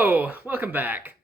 Hello! Welcome back.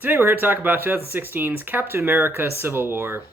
Today we're here to talk about 2016's Captain America Civil War.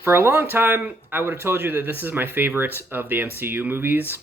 For a long time, I would have told you that this is my favorite of the MCU movies.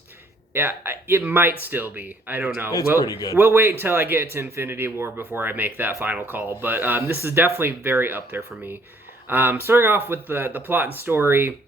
Yeah, it might still be. I don't know. It's pretty good. We'll wait until I get to Infinity War before I make that final call. But this is definitely very up there for me. Starting off with the plot and story.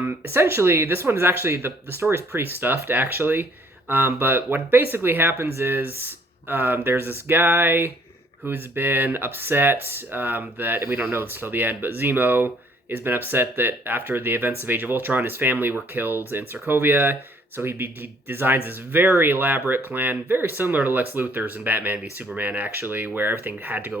Essentially, this one is actually, the story is pretty stuffed, actually. But what basically happens is there's this guy who's been upset that, we don't know this till the end, but Zemo has been upset that after the events of Age of Ultron, his family were killed in Sokovia. So he designs this very elaborate plan, very similar to Lex Luthor's in Batman v Superman, actually, where everything had to go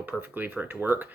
perfectly for it to work.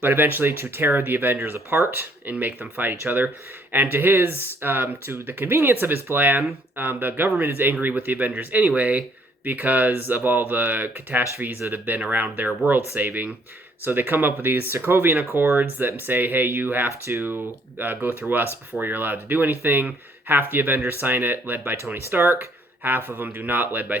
But eventually to tear the Avengers apart and make them fight each other. And to the convenience of his plan, the government is angry with the Avengers anyway because of all the catastrophes that have been around their world saving. So they come up with these Sokovian Accords that say, hey, you have to go through us before you're allowed to do anything. Half the Avengers sign it, led by Tony Stark. Half of them do not, led by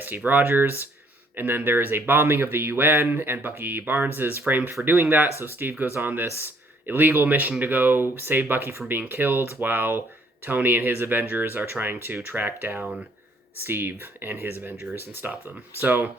Steve Rogers. And then there is a bombing of the UN, and Bucky Barnes is framed for doing that. So Steve goes on this illegal mission to go save Bucky from being killed, while Tony and his Avengers are trying to track down Steve and his Avengers and stop them. So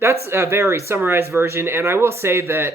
that's a very summarized version, and I will say that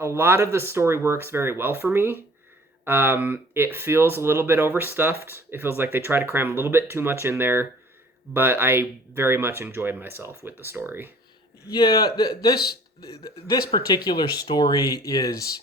a lot of the story works very well for me. It feels a little bit overstuffed. It feels like they try to cram a little bit too much in there, but I very much enjoyed myself with the story. Yeah, this particular story is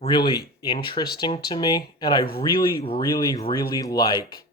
really interesting to me, and I really, really, really like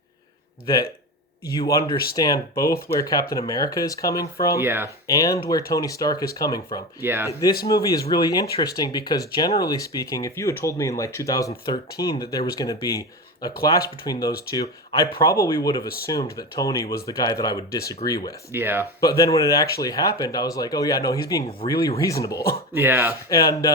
that you understand both where Captain America is coming from and where Tony Stark is coming from. Yeah. This movie is really interesting because, generally speaking, if you had told me in like 2013 that there was going to be a clash between those two, I probably would have assumed that Tony was the guy that I would disagree with. Yeah. But then when it actually happened, I was like, oh yeah, no, he's being really reasonable. Yeah. And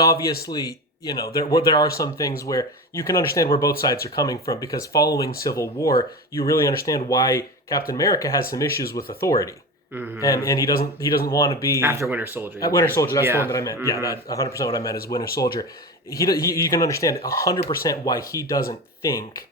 obviously, you know, there are some things where you can understand where both sides are coming from, because following Civil War, you really understand why Captain America has some issues with authority. Mm-hmm. And he doesn't want to be after Winter Soldier. Winter Soldier, that's the one that I meant. Mm-hmm. Yeah, that 100% what I meant is Winter Soldier. You can understand 100% why he doesn't think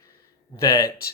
that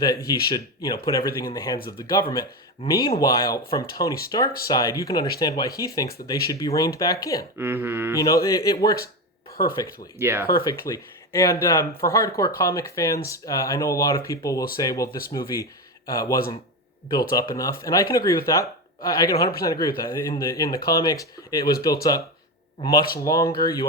he should, you know, put everything in the hands of the government. Meanwhile, from Tony Stark's side, you can understand why he thinks that they should be reined back in. Mm-hmm. You know, it works perfectly. Yeah. Perfectly. And for hardcore comic fans, I know a lot of people will say, well, this movie wasn't built up enough. And I can agree with that. I can 100% agree with that. In the comics, it was built up much longer. You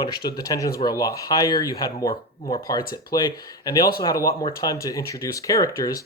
understood the tensions were a lot higher. You had more parts at play. And they also had a lot more time to introduce characters,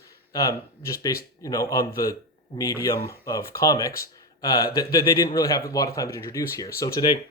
just based, you know, on the medium of comics, that they didn't really have a lot of time to introduce here. So today,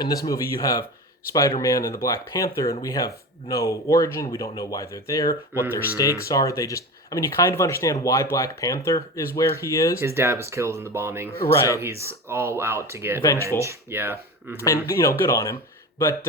in this movie, you have Spider-Man and the Black Panther, and we have no origin. We don't know why they're there, what their stakes are. You kind of understand why Black Panther is where he is. His dad was killed in the bombing, right? So he's all out to get vengeful. Revenge. Yeah, mm-hmm. And you know, good on him. But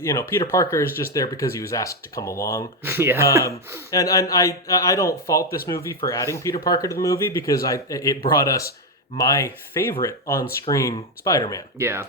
you know, Peter Parker is just there because he was asked to come along. Yeah. And I don't fault this movie for adding Peter Parker to the movie, because it brought us my favorite on-screen Spider-Man. Yeah.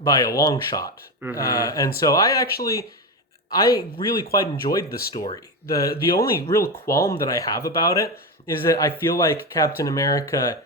By a long shot. Mm-hmm. And so I really quite enjoyed the story. The only real qualm that I have about it is that I feel like Captain America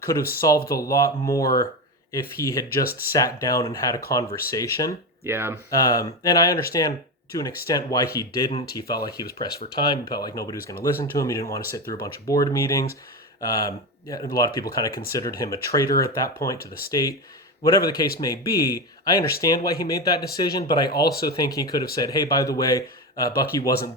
could have solved a lot more if he had just sat down and had a conversation. Yeah. And I understand to an extent why he didn't. He felt like he was pressed for time. He felt like nobody was going to listen to him. He didn't want to sit through a bunch of board meetings. A lot of people kind of considered him a traitor at that point to the state. Whatever the case may be, I understand why he made that decision, but I also think he could have said, hey, by the way, Bucky wasn't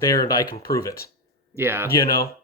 there and I can prove it. Yeah. You know?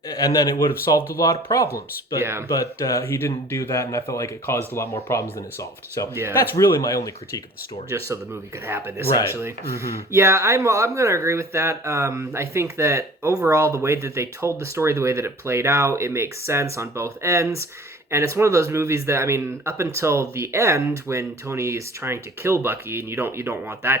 And then it would have solved a lot of problems. But he didn't do that, and I felt like it caused a lot more problems than it solved. So that's really my only critique of the story. Just so the movie could happen, essentially. Right. Mm-hmm. Yeah, I'm going to agree with that. I think that overall, the way that they told the story, the way that it played out, it makes sense on both ends. And it's one of those movies that, I mean, up until the end, when Tony is trying to kill Bucky, and you don't want that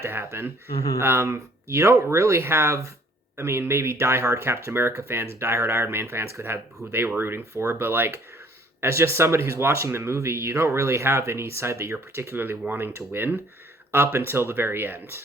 to happen, you don't really have I mean, maybe diehard Captain America fans and diehard Iron Man fans could have who they were rooting for, but like, as just somebody who's watching the movie, you don't really have any side that you're particularly wanting to win up until the very end,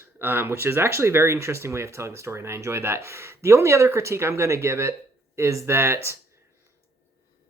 which is actually a very interesting way of telling the story, and I enjoyed that. The only other critique I'm going to give it is that,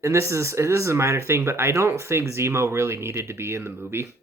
and this is a minor thing, but I don't think Zemo really needed to be in the movie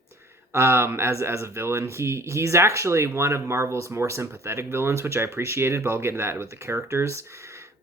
as a villain. He's actually one of Marvel's more sympathetic villains, which I appreciated, but I'll get to that with the characters.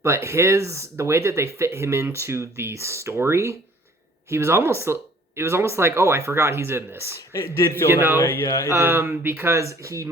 But the way that they fit him into the story, it was almost like, oh, I forgot he's in this. It did feel that way, yeah. It did. Because he's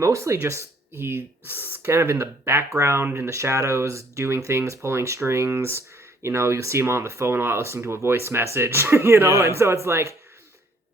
kind of in the background, in the shadows, doing things, pulling strings. You see him on the phone a lot, listening to a voice message, Yeah. And so it's like,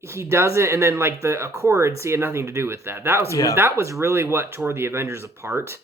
he doesn't, and then like the Accords, he had nothing to do with that. That was really what tore the Avengers apart,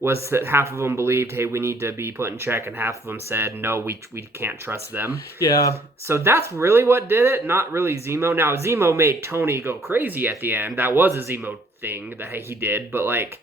was that half of them believed, hey, we need to be put in check, and half of them said, no, we can't trust them. Yeah. So that's really what did it, not really Zemo. Now, Zemo made Tony go crazy at the end. That was a Zemo thing that he did, but like,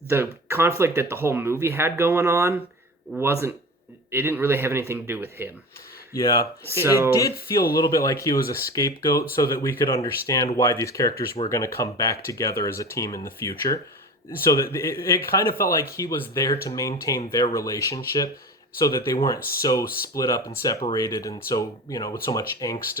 the conflict that the whole movie had going on it didn't really have anything to do with him. Yeah. So, it did feel a little bit like he was a scapegoat so that we could understand why these characters were going to come back together as a team in the future. So that it kind of felt like he was there to maintain their relationship so that they weren't so split up and separated and so, with so much angst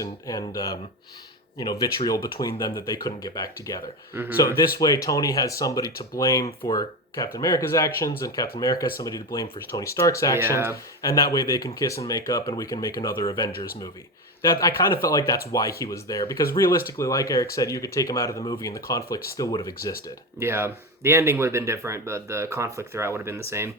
and vitriol between them that they couldn't get back together. Mm-hmm. So this way, Tony has somebody to blame for Captain America's actions, and Captain America has somebody to blame for Tony Stark's actions, and that way they can kiss and make up, and we can make another Avengers movie. That I kind of felt like that's why he was there, because realistically, like Eric said, you could take him out of the movie and the conflict still would have existed. Yeah, the ending would have been different, but the conflict throughout would have been the same.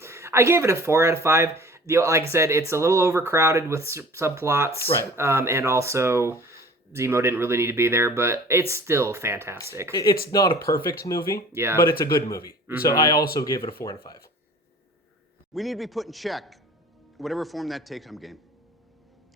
I gave it a 4 out of 5. Like I said, it's a little overcrowded with subplots, right? And also, Zemo didn't really need to be there, but it's still fantastic. It's not a perfect movie, but it's a good movie. Mm-hmm. So I also gave it a 4 out of 5. We need to be put in check. Whatever form that takes, I'm game.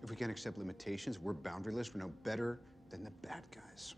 If we can't accept limitations, we're boundaryless. We're no better than the bad guys.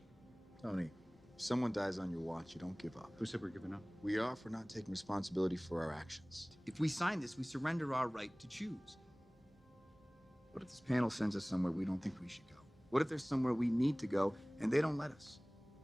Tony, if someone dies on your watch, you don't give up. Who said we're giving up? We are for not taking responsibility for our actions. If we sign this, we surrender our right to choose. What if this panel sends us somewhere we don't think we should go? What if there's somewhere we need to go and they don't let us?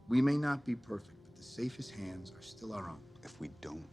We may not be perfect, but the safest hands are still our own. If we don't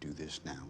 do this now,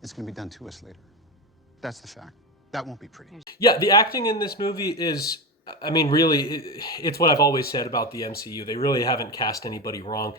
it's going to be done to us later. That's the fact. That won't be pretty. Yeah, the acting in this movie is, I mean, really, it's what I've always said about the MCU. They really haven't cast anybody wrong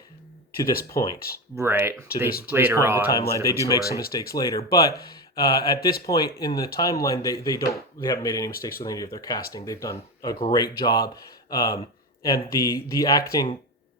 to this point. Right. To this point in the timeline. They do make some mistakes later, but at this point in the timeline, they haven't made any mistakes with any of their casting. They've done a great job, and the acting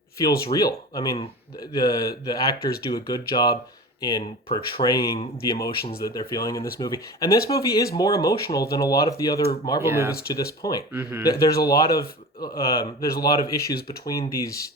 feels real. I mean, the actors do a good job in portraying the emotions that they're feeling in this movie. And this movie is more emotional than a lot of the other Marvel movies to this point. Mm-hmm. There's a lot of issues between these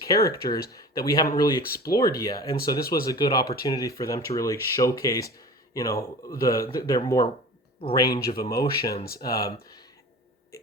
characters that we haven't really explored yet. And so this was a good opportunity for them to really showcase, their more range of emotions.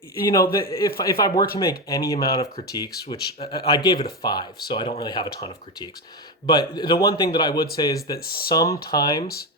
If I were to make any amount of critiques, which I gave it a 5, so I don't really have a ton of critiques. But the one thing that I would say is that sometimes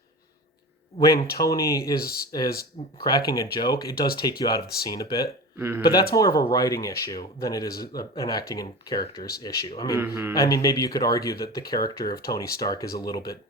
when Tony is cracking a joke, it does take you out of the scene a bit. Mm-hmm. But that's more of a writing issue than it is an acting and characters issue. I mean, maybe you could argue that the character of Tony Stark is a little bit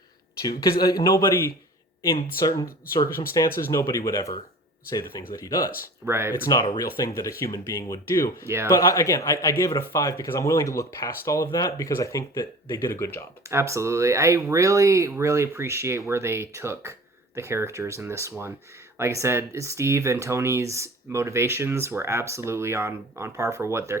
too, because nobody in certain circumstances, nobody would ever say the things that he does. Right. It's not a real thing that a human being would do. Yeah. But I gave it a 5 because I'm willing to look past all of that because I think that they did a good job. Absolutely. I really, really appreciate where they took the characters in this one. Like I said, Steve and Tony's motivations were absolutely on par for what their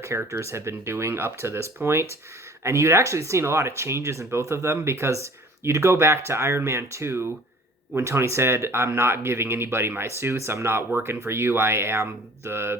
characters had been doing up to this point. And you'd actually seen a lot of changes in both of them because you'd go back to Iron Man 2 when Tony said, I'm not giving anybody my suits, I'm not working for you, I am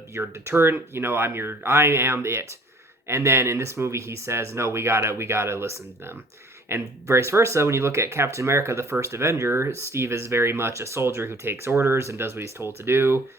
your deterrent, I am it. And then in this movie he says, no, we gotta listen to them. And vice versa, when you look at Captain America, the first Avenger, Steve is very much a soldier who takes orders and does what he's told to do.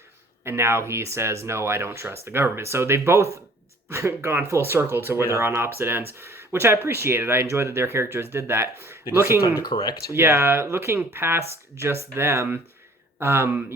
And now he says, no, I don't trust the government. So they've both gone full circle to where they're on opposite ends. which I appreciated. I enjoyed that their characters did that. They just took time to correct. Yeah, looking past just them, Chadwick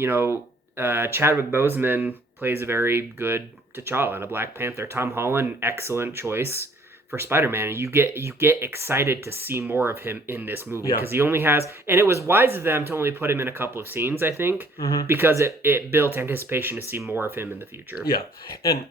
Boseman plays a very good T'Challa in a Black Panther. Tom Holland, excellent choice for Spider-Man, and you get excited to see more of him in this movie because he only has, and it was wise of them to only put him in a couple of scenes, I think, because it built anticipation to see more of him in the future. Yeah, and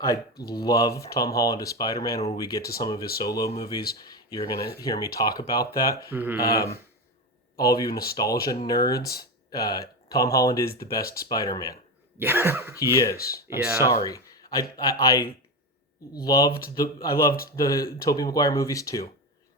I love Tom Holland as Spider-Man. When we get to some of his solo movies, you're gonna hear me talk about that. All of you nostalgia nerds, Tom Holland is the best Spider-Man. Yeah, he is. I'm sorry. I loved the Tobey Maguire movies too.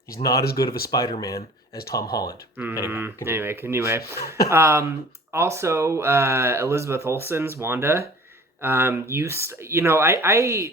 He's not as good of a Spider-Man as Tom Holland. Anyway. Also, Elizabeth Olsen's Wanda. I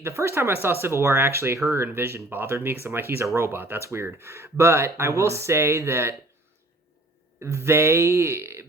the first time I saw Civil War, actually, her and Vision bothered me because I'm like, he's a robot. That's weird. But I will say that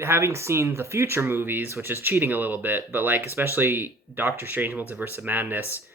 having seen the future movies, which is cheating a little bit, but like especially Doctor Strange Multiverse of Madness,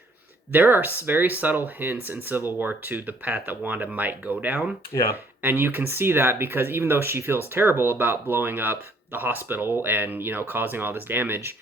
there are very subtle hints in Civil War to the path that Wanda might go down. Yeah. And you can see that because even though she feels terrible about blowing up the hospital and, causing all this damage,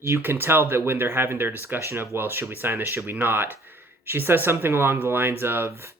you can tell that when they're having their discussion of, well, should we sign this, should we not? She says something along the lines of,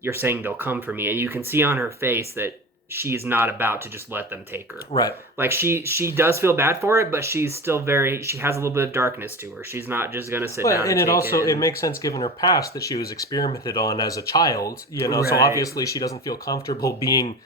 you're saying they'll come for me. And you can see on her face that she's not about to just let them take her. Right. Like she does feel bad for it, but she's still she has a little bit of darkness to her. She's not just going to sit down and take it. It makes sense given her past that she was experimented on as a child, right. So obviously she doesn't feel comfortable being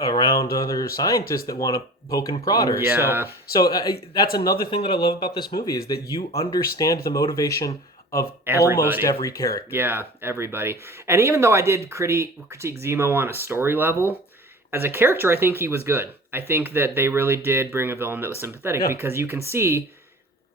around other scientists that want to poke and prod her. Yeah. So that's another thing that I love about this movie is that you understand the motivation of almost every character. Yeah, everybody. And even though I did critique Zemo on a story level, as a character, I think he was good. I think that they really did bring a villain that was sympathetic because you can see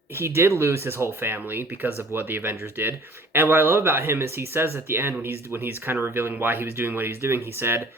he did lose his whole family because of what the Avengers did. And what I love about him is he says at the end when he's kind of revealing why he was doing what he was doing, he said,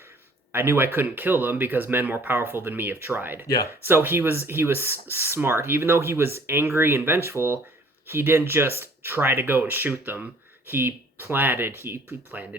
"I knew I couldn't kill them because men more powerful than me have tried." Yeah. So he was smart. Even though he was angry and vengeful, he didn't just try to go and shoot them. He plotted, he planned,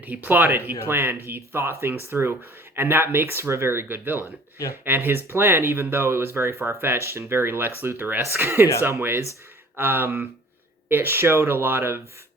he thought things through. And that makes for a very good villain. Yeah. And his plan, even though it was very far-fetched and very Lex Luthor-esque in some ways, it showed a lot of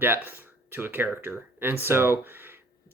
depth to a character. And so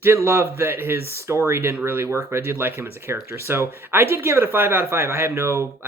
didn't love that his story didn't really work, but I did like him as a character. So I did give it a 5 out of 5. I have no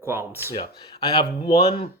qualms. Yeah. I have one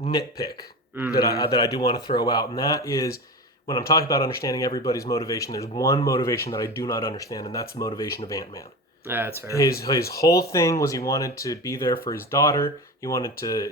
nitpick that I do want to throw out, and that is when I'm talking about understanding everybody's motivation, there's one motivation that I do not understand, and that's the motivation of Ant-Man. That's fair. His whole thing was he wanted to be there for his daughter. He wanted to,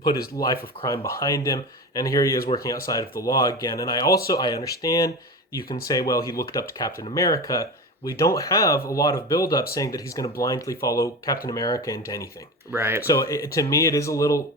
put his life of crime behind him, and here he is working outside of the law again. And I understand you can say, well, he looked up to Captain America. We don't have a lot of build-up saying that he's going to blindly follow Captain America into anything. Right. So to me, it is a little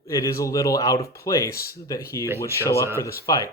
out of place that he would show up for this fight.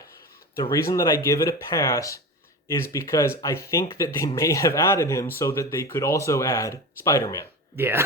The reason that I give it a pass is because I think that they may have added him so that they could also add Spider-Man. Yeah.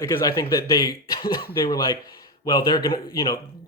Because I think that they were like, well, they're gonna,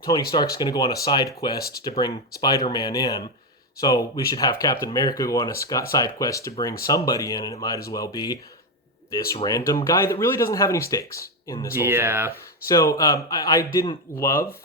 Tony Stark's gonna go on a side quest to bring Spider-Man in, so we should have Captain America go on a side quest to bring somebody in, and it might as well be this random guy that really doesn't have any stakes in this whole thing. So I didn't love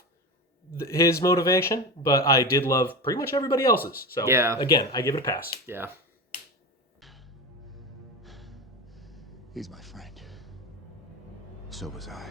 his motivation, but I did love pretty much everybody else's. So again, I give it a pass. Yeah. He's my friend. So was I.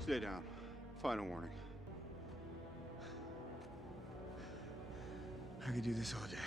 Stay down. Final warning. I could do this all day.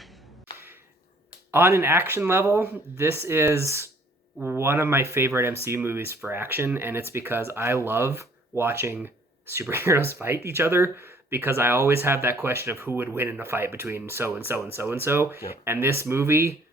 On an action level, this is one of my favorite MCU movies for action, and it's because I love watching superheroes fight each other, because I always have that question of who would win in a fight between so-and-so and so-and-so, and this movie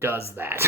does that.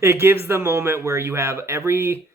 It gives the moment where you have every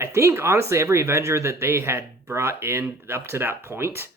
Avenger that they had brought in up to that point,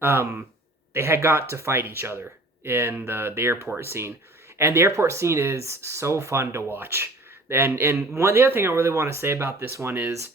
they had got to fight each other in the airport scene. And the airport scene is so fun to watch. And the other thing I really want to say about this one is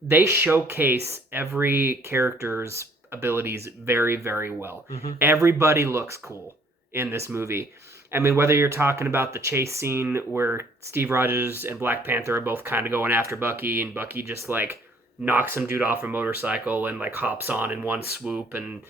they showcase every character's abilities very, very well. Everybody looks cool in this movie. I mean, whether you're talking about the chase scene where Steve Rogers and Black Panther are both kind of going after Bucky, and Bucky just like knocks some dude off a motorcycle and like hops on in one swoop, and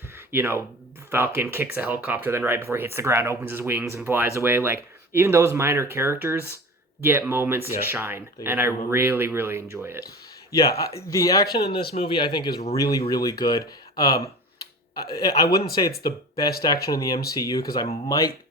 Falcon kicks a helicopter, then right before he hits the ground opens his wings and flies away. Like, even those minor characters get moments to shine, and I really, really enjoy it. Yeah, the action in this movie I think is really, really good. I wouldn't say it's the best action in the MCU, because I might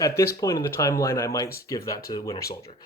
at this point in the timeline I might give that to Winter Soldier,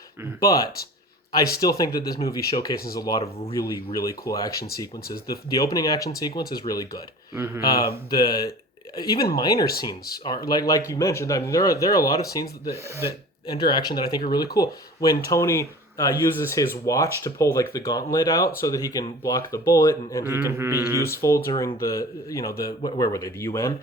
but I still think that this movie showcases a lot of really, really cool action sequences. The opening action sequence is really good. The even minor scenes are like you mentioned. I mean, there are a lot of scenes that enter action that I think are really cool. When Tony uses his watch to pull like the gauntlet out so that he can block the bullet and he can be useful during the where were they, the UN?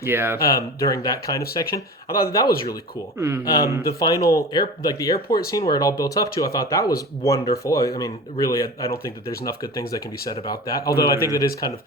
Yeah. During that kind of section, I thought that was really cool. The final the airport scene where it all built up to, I thought that was wonderful. I mean, really, I don't think that there's enough good things that can be said about that. Although I think that is kind of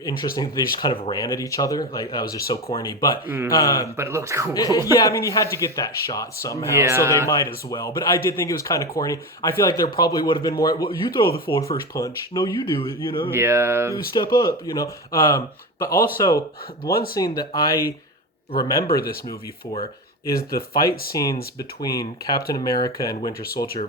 interesting that they just kind of ran at each other. Like, that was just so corny, but it looked cool. Yeah, I mean, you had to get that shot somehow, so they might as well. But I did think it was kind of corny. I feel like there probably would have been more, well, you throw the first punch. No, you do it, Yeah. You step up, But also, one scene that I remember this movie for is the fight scenes between Captain America and Winter Soldier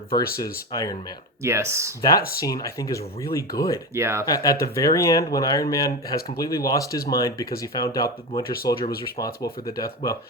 versus Iron Man. Yes. That scene, I think, is really good. Yeah. At the very end, when Iron Man has completely lost his mind because he found out that Winter Soldier was responsible for the death. Well,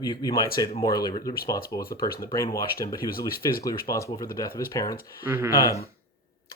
you might say that morally responsible was the person that brainwashed him, but he was at least physically responsible for the death of his parents.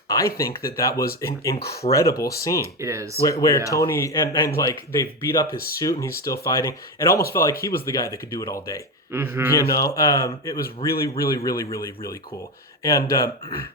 I think that was an incredible scene. It is. Where Tony, and like, they've beat up his suit and he's still fighting. It almost felt like he was the guy that could do it all day. It was really, really, really, really, really cool. And I'm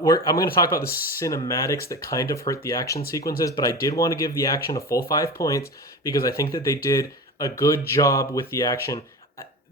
going to talk about the cinematics that kind of hurt the action sequences, but I did want to give the action a full 5 points because I think that they did a good job with the action.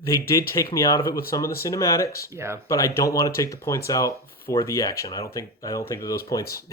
They did take me out of it with some of the cinematics. Yeah. But I don't want to take the points out for the action. I don't think that those points,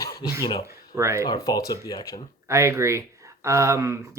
right, are faults of the action. I agree. And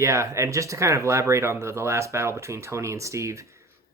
just to kind of elaborate on the last battle between Tony and Steve,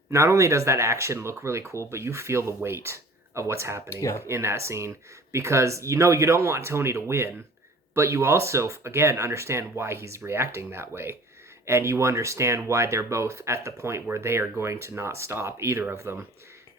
not only does that action look really cool, but you feel the weight of what's happening in that scene, because you don't want Tony to win, but you also, again, understand why he's reacting that way. And you understand why they're both at the point where they are going to not stop, either of them.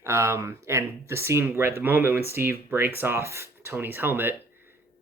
And the scene where at the moment when Steve breaks off Tony's helmet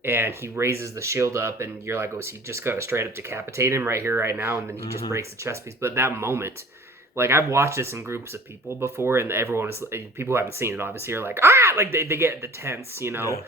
and he raises the shield up, and you're like, oh, so you just got to straight up decapitate him right here, right now, and then he just breaks the chest piece. But that moment, like, I've watched this in groups of people before, and people who haven't seen it obviously are like, like they get the tense, Yeah.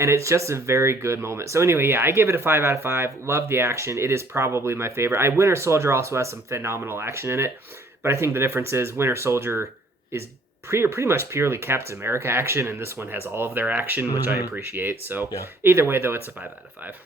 And it's just a very good moment. So anyway, I give it a 5 out of 5. Love the action. It is probably my favorite. Winter Soldier also has some phenomenal action in it, but I think the difference is Winter Soldier is pretty much purely Captain America action, and this one has all of their action, which I appreciate. So either way, though, it's a 5 out of 5.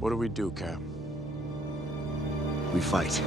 What do we do, Cap? We fight.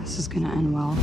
This is gonna end well.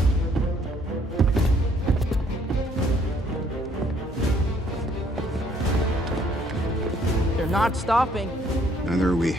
They're not stopping. Neither are we.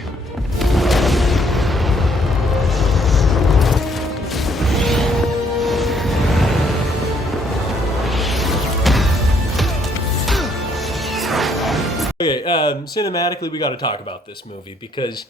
Okay, cinematically, we got to talk about this movie because,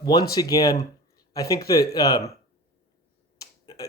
once again, I think that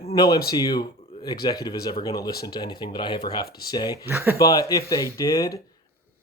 no MCU executive is ever going to listen to anything that I ever have to say. But if they did,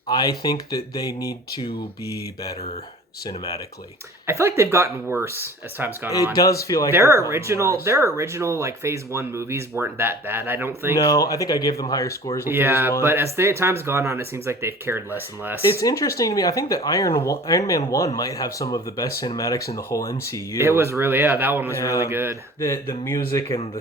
I think that they need to be better cinematically. I feel like they've gotten worse as time's gone on. It does feel like their original like Phase 1 movies weren't that bad, I don't think. No, I think I gave them higher scores in Phase 1. But as time's gone on, it seems like they've cared less and less. It's interesting to me. I think that Iron Man 1 might have some of the best cinematics in the whole MCU. It was really, that one was really good. The music and the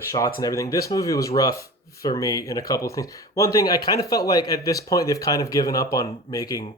shots and everything. This movie was rough for me in a couple of things. One thing, I kind of felt like at this point they've kind of given up on making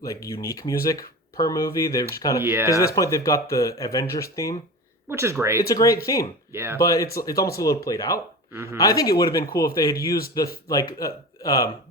like unique music per movie. They've just kind of, because at this point they've got the Avengers theme, which is great. It's a great theme. Yeah, but it's almost a little played out. I think it would have been cool if they had used the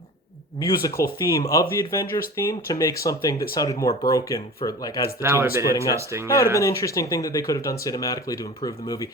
musical theme of the Avengers theme to make something that sounded more broken for like as the That team would was have been splitting up. interesting, That would have yeah. been an interesting thing that they could have done cinematically to improve the movie.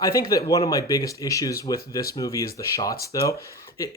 I think that one of my biggest issues with this movie is the shots, though.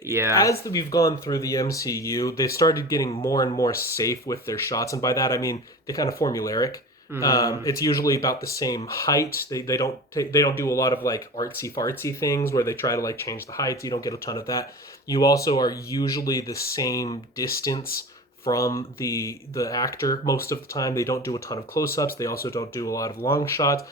Yeah. As we've gone through the MCU, they've started getting more and more safe with their shots, and by that I mean they kind of formulaic. It's usually about the same height. They don't do a lot of like artsy fartsy things where they try to like change the heights. You don't get a ton of that. You also are usually the same distance from the actor most of the time. They don't do a ton of close-ups. They also don't do a lot of long shots,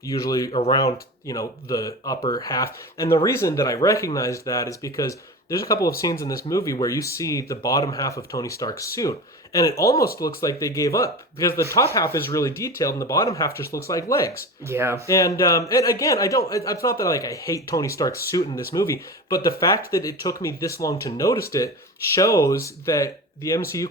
usually around, the upper half. And the reason that I recognized that is because there's a couple of scenes in this movie where you see the bottom half of Tony Stark's suit, and it almost looks like they gave up because the top half is really detailed and the bottom half just looks like legs. Yeah. And again, it's not that like I hate Tony Stark's suit in this movie, but the fact that it took me this long to notice it shows that the MCU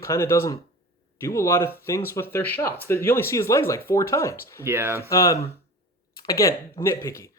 kind of doesn't do a lot of things with their shots. You only see his legs like 4 times. Yeah. Again, nitpicky.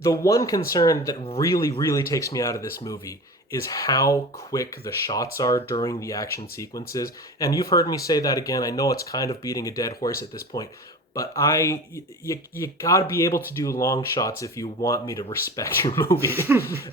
The one concern that really, really takes me out of this movie is how quick the shots are during the action sequences. And you've heard me say that again. I know it's kind of beating a dead horse at this point, but you gotta be able to do long shots if you want me to respect your movie.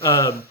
I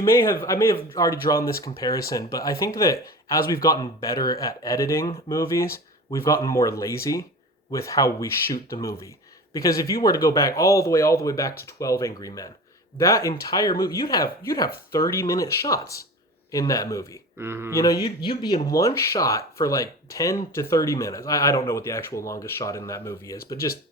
may have already drawn this comparison, but I think that as we've gotten better at editing movies, we've gotten more lazy with how we shoot the movie. Because if you were to go back all the way back to 12 Angry Men, that entire movie, you'd have 30-minute shots in that movie. Mm-hmm. You'd be in one shot for like 10 to 30 minutes. I don't know what the actual longest shot in that movie is, but just,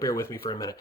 bear with me for a minute.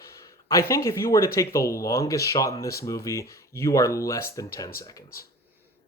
I think if you were to take the longest shot in this movie, you are less than 10 seconds.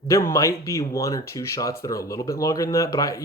There might be 1 or 2 shots that are a little bit longer than that, but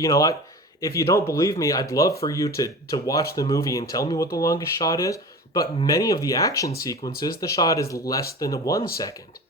if you don't believe me, I'd love for you to watch the movie and tell me what the longest shot is. But many of the action sequences, the shot is less than 1 second.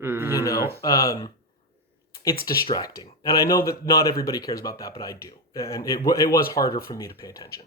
Mm. It's distracting. And I know that not everybody cares about that, but I do. And it was harder for me to pay attention.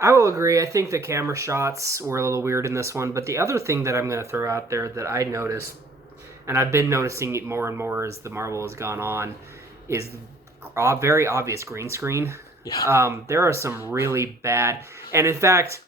I will agree. I think the camera shots were a little weird in this one. But the other thing that I'm going to throw out there that I noticed, and I've been noticing it more and more as the Marvel has gone on, is very obvious green screen. Yeah. There are some really bad... And in fact...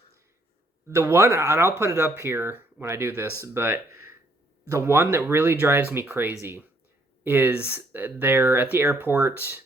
The one, and I'll put it up here when I do this, but the one that really drives me crazy is they're at the airport.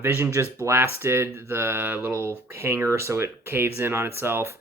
Vision just blasted the little hangar so it caves in on itself.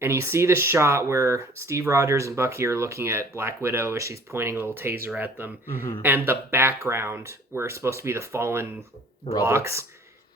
And you see the shot where Steve Rogers and Bucky are looking at Black Widow as she's pointing a little taser at them. Mm-hmm. And the background, where it's supposed to be the fallen blocks,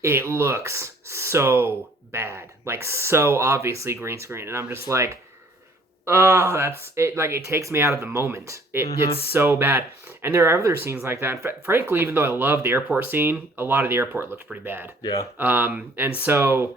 it looks so bad, like so obviously green screen, and I'm just like, oh, that's it. Like it takes me out of the moment. It's so bad. And there are other scenes like that. Frankly, even though I love the airport scene, a lot of the airport looks pretty bad. Yeah. And so.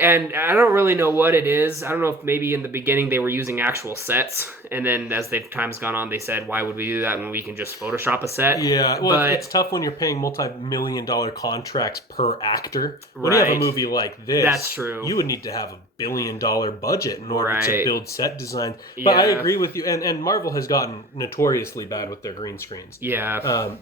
And I don't really know what it is. I don't know if maybe in the beginning they were using actual sets, and then as the time's gone on, they said, "Why would we do that when we can just Photoshop a set?" Yeah, well, but it's tough when you're paying multi-million-dollar contracts per actor. When you have a movie like this, that's true. You would need to have $1 billion budget in order to build set design. But yeah. I agree with you, and Marvel has gotten notoriously bad with their green screens. Yeah,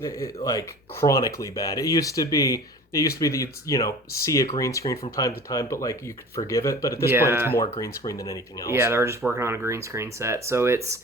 like chronically bad. It used to be that you'd see a green screen from time to time, but like you could forgive it. But at this point, it's more green screen than anything else. Yeah, they're just working on a green screen set, so it's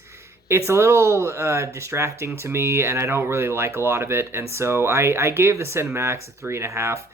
a little distracting to me, and I don't really like a lot of it. And so I gave the Cinematics a 3.5.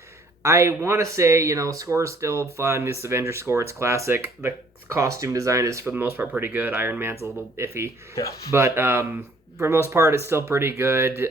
I want to say, score is still fun. This Avenger score, it's classic. The costume design is for the most part pretty good. Iron Man's a little iffy, but for the most part, it's still pretty good.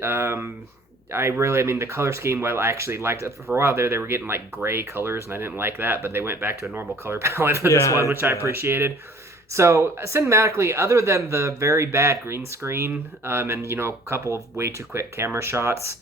The color scheme, well, I actually liked it. For a while there, they were getting like gray colors, and I didn't like that, but they went back to a normal color palette for this one, which I appreciated. So, cinematically, other than the very bad green screen, and, a couple of way too quick camera shots,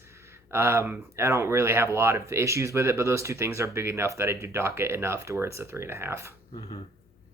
I don't really have a lot of issues with it, but those two things are big enough that I do dock it enough to where it's a 3.5. Mm-hmm.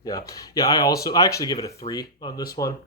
Yeah. Yeah, I actually give it a 3 on this one.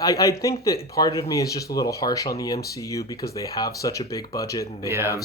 I think that part of me is just a little harsh on the MCU because they have such a big budget and they have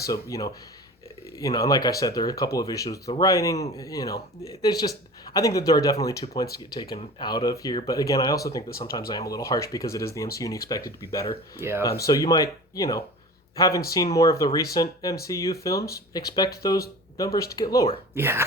you know, and like I said, there are a couple of issues with the writing. You know, there's just, I think that there are definitely 2 points to get taken out of here. But again, I also think that sometimes I am a little harsh because it is the MCU and you expect it to be better. Yeah. So you might, you know, having seen more of the recent MCU films, expect those numbers to get lower. Yeah,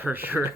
for sure.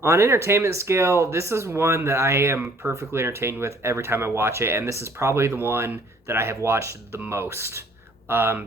On entertainment scale, this is one that I am perfectly entertained with every time I watch it, and this is probably the one that I have watched the most,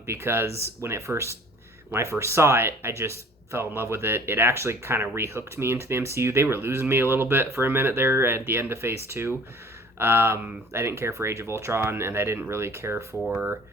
because when I first saw it, I just fell in love with it. It actually kind of rehooked me into the MCU. They were losing me a little bit for a minute there at the end of Phase 2. I didn't care for Age of Ultron, and I didn't really care for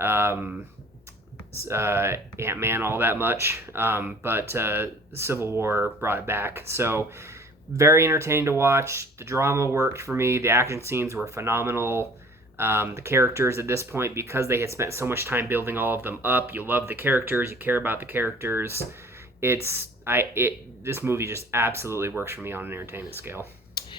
Ant-Man all that much, but Civil War brought it back. So very entertaining to watch. The drama worked for me. The action scenes were phenomenal. The characters at this point, because they had spent so much time building all of them up, you love the characters, you care about the characters. This movie just absolutely works for me on an entertainment scale.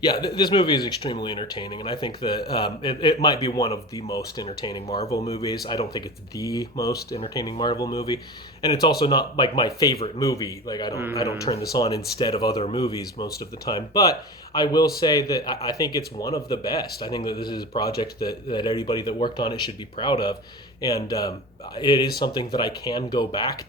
Yeah, this movie is extremely entertaining, and I think that it might be one of the most entertaining Marvel movies. I don't think it's the most entertaining Marvel movie, and it's also not like my favorite movie. Like I don't turn this on instead of other movies most of the time. But I will say that I think it's one of the best. I think that this is a project that everybody that worked on it should be proud of, and it is something that I can go back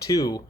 to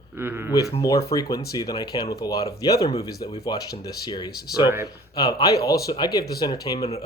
with more frequency than I can with a lot of the other movies that we've watched in this series. So Right. I give this entertainment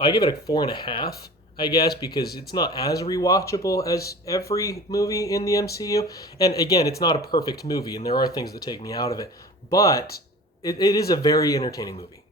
I give it a 4.5, I guess, because it's not as rewatchable as every movie in the MCU. And again, it's not a perfect movie, and there are things that take me out of it, but it is a very entertaining movie.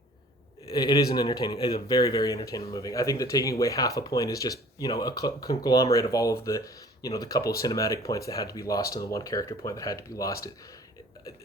It's a very, very entertaining movie. I think that taking away half a point is just, you know, a conglomerate of all of the, you know, the couple of cinematic points that had to be lost and the one character point that had to be lost.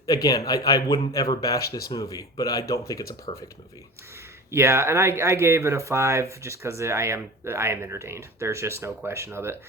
Again, I wouldn't ever bash this movie, but I don't think it's a perfect movie. Yeah, and I gave it a 5 just because I am entertained. There's just no question of it.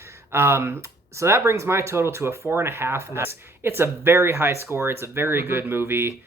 So that brings my total to a 4.5. It's a very high score. It's a very good movie.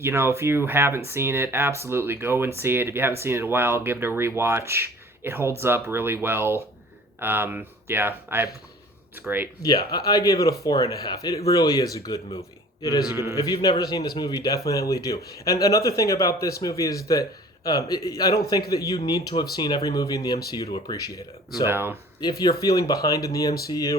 You know, if you haven't seen it, absolutely go and see it. If you haven't seen it in a while, give it a rewatch. It holds up really well. It's great. Yeah, I gave it a 4.5. It really is a good movie. It is a good movie. If you've never seen this movie, definitely do. And another thing about this movie is that I don't think that you need to have seen every movie in the MCU to appreciate it. So if you're feeling behind in the MCU,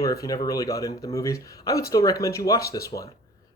or if you never really got into the movies, I would still recommend you watch this one.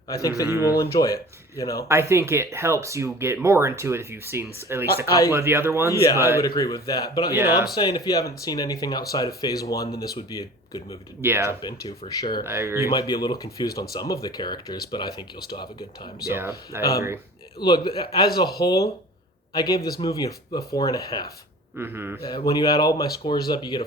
I think that you will enjoy it, you know. I think it helps you get more into it if you've seen at least a couple of the other ones. Yeah, I would agree with that. But, you know, Yeah. I'm saying if you haven't seen anything outside of Phase 1, then this would be a good movie to jump into for sure. I agree. You might be a little confused on some of the characters, but I think you'll still have a good time. So, Yeah, I agree. Look, as a whole, I gave this movie a 4.5. When you add all my scores up, you get a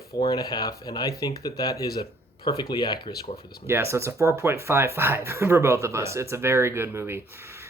4.5, and I think that is a perfectly accurate score for this movie. Yeah, so it's a 4.55 for both of us. Yeah. It's a very good movie.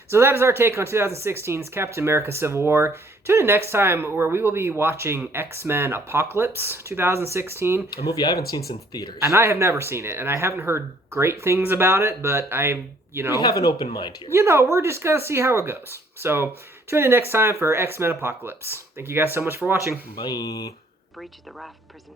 So that is our take on 2016's Captain America Civil War. Tune in next time where we will be watching X-Men Apocalypse 2016. A movie I haven't seen since theaters. And I have never seen it, and I haven't heard great things about it, but we have an open mind here. You know, we're just going to see how it goes. So tune in next time for X-Men Apocalypse. Thank you guys so much for watching. Bye. Breach of the Raft prison.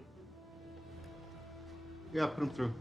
Yeah, put him through.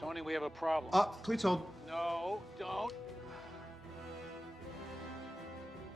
Tony, we have a problem. Please hold. No, don't.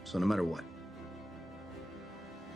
So no matter what,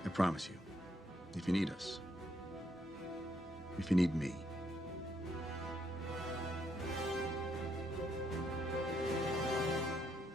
I promise you, if you need us, if you need me,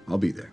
I'll be there.